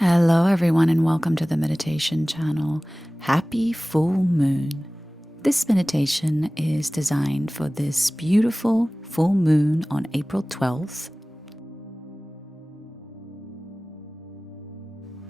Hello everyone and welcome to the meditation channel. Happy full moon. This meditation is designed for this beautiful full moon on April 12th.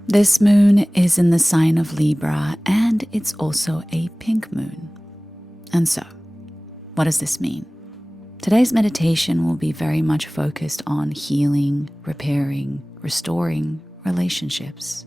This moon is in the sign of Libra and it's also a pink moon. And so, what does this mean? Today's meditation will be very much focused on healing, repairing, restoring relationships.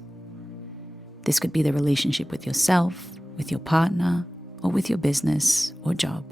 This could be the relationship with yourself, with your partner, or with your business or job.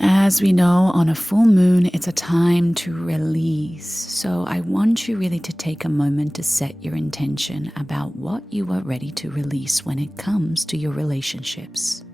As we know, on a full moon, it's a time to release. So I want you really to take a moment to set your intention about what you are ready to release when it comes to your relationships.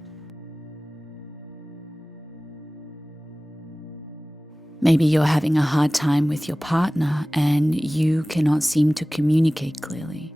Maybe you're having a hard time with your partner and you cannot seem to communicate clearly.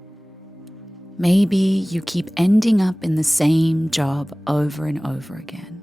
Maybe you keep ending up in the same job over and over again.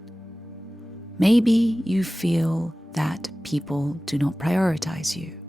Maybe you feel that people do not prioritize you.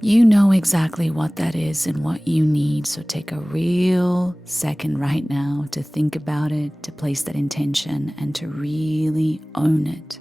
You know exactly what that is and what you need, so take a real second right now to think about it, to place that intention, and to really own it.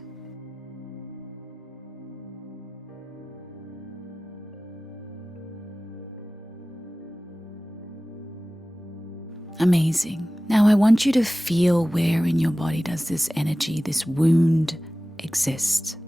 Amazing. Now I want you to feel where in your body does this energy, this wound exist.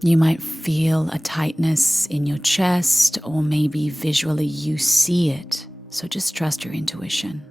You might feel a tightness in your chest, or maybe visually you see it. So just trust your intuition.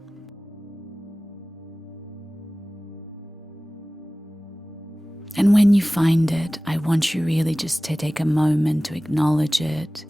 And when you find it, I want you really just to take a moment to acknowledge it,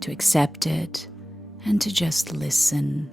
to accept it, and to just listen.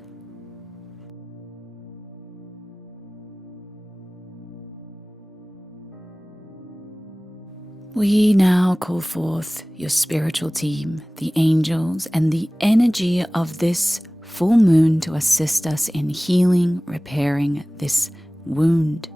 We now call forth your spiritual team, the angels, and the energy of this full moon to assist us in healing, repairing this wound,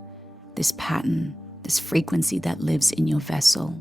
this pattern, this frequency that lives in your vessel.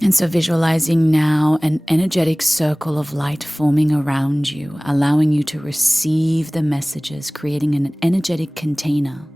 And so visualizing now an energetic circle of light forming around you, allowing you to receive the messages, creating an energetic container.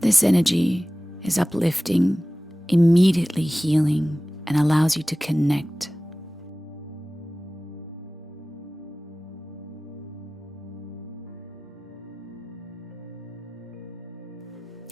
This energy is uplifting, immediately healing, and allows you to connect.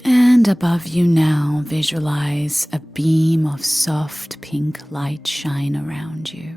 And above you now, visualize a beam of soft pink light shine around you.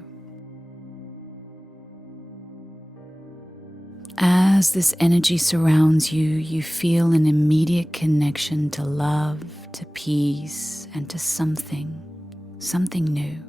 As this energy surrounds you, you feel an immediate connection to love, to peace, and to something new.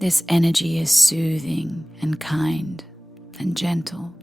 This energy is soothing and kind and gentle.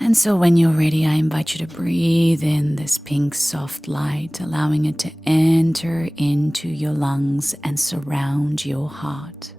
And so when you're ready, I invite you to breathe in this pink soft light, allowing it to enter into your lungs and surround your heart.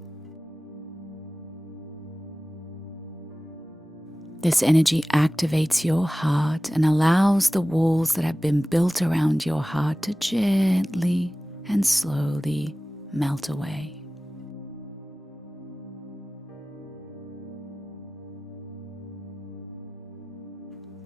This energy activates your heart and allows the walls that have been built around your heart to gently and slowly melt away.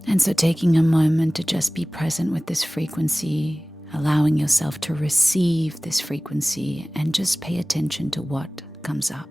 And so taking a moment to just be present with this frequency, allowing yourself to receive this frequency and just pay attention to what comes up.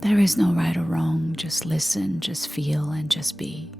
There is no right or wrong, just listen, just feel, and just be.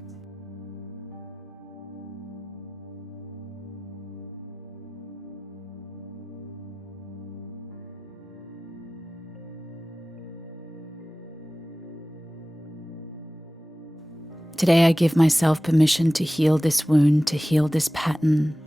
Today I give myself permission to heal this wound, to heal this pattern.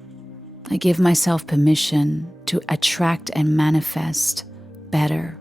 I give myself permission to attract and manifest better,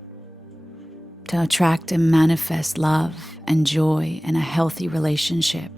to attract and manifest love and joy and a healthy relationship.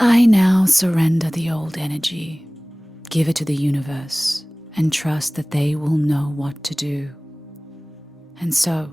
I now surrender the old energy, give it to the universe, and trust that they will know what to do. And so,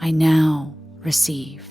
I now receive.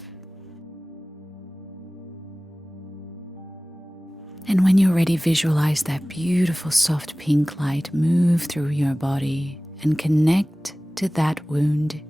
And when you're ready, visualize that beautiful soft pink light move through your body and connect to that wound.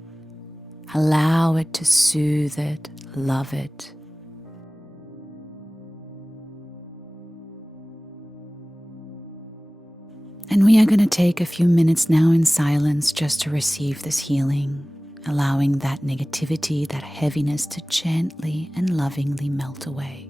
Allow it to soothe it, love it. And we are going to take a few minutes now in silence just to receive this healing, allowing that negativity, that heaviness to gently and lovingly melt away.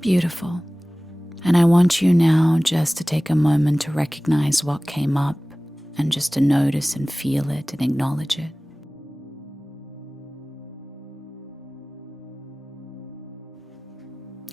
Beautiful. And I want you now just to take a moment to recognize what came up and just to notice and feel it and acknowledge it.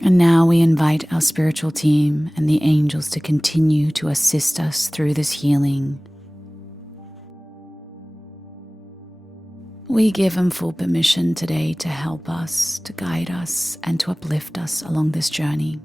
And now we invite our spiritual team and the angels to continue to assist us through this healing. We give them full permission today to help us, to guide us, and to uplift us along this journey.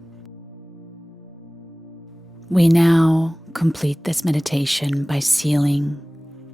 We now complete this meditation by sealing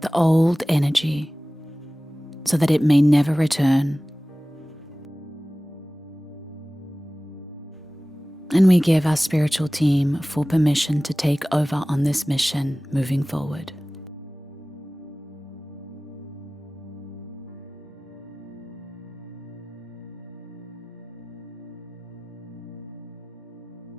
the old energy so that it may never return. And we give our spiritual team full permission to take over on this mission moving forward.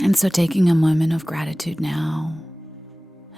And so taking a moment of gratitude now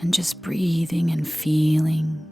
and just breathing and feeling.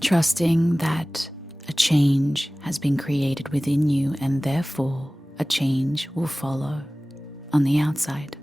Trusting that a change has been created within you and therefore a change will follow on the outside.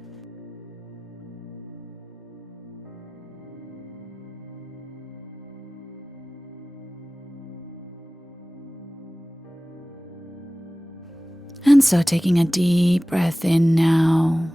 And so taking a deep breath in now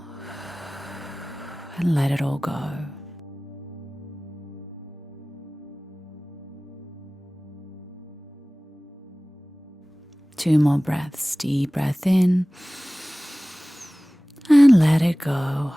and let it all go. Two more breaths. Deep breath in and let it go.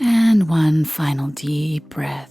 And one final deep breath.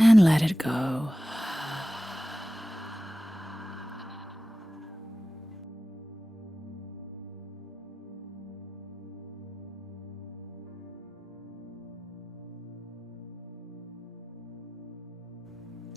And let it go.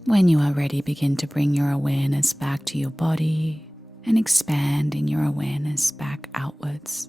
When you are ready, begin to bring your awareness back to your body and expanding your awareness back outwards.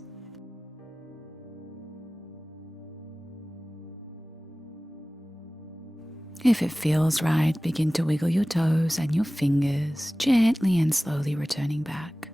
If it feels right, begin to wiggle your toes and your fingers, gently and slowly returning back.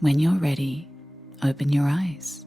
When you're ready, open your eyes.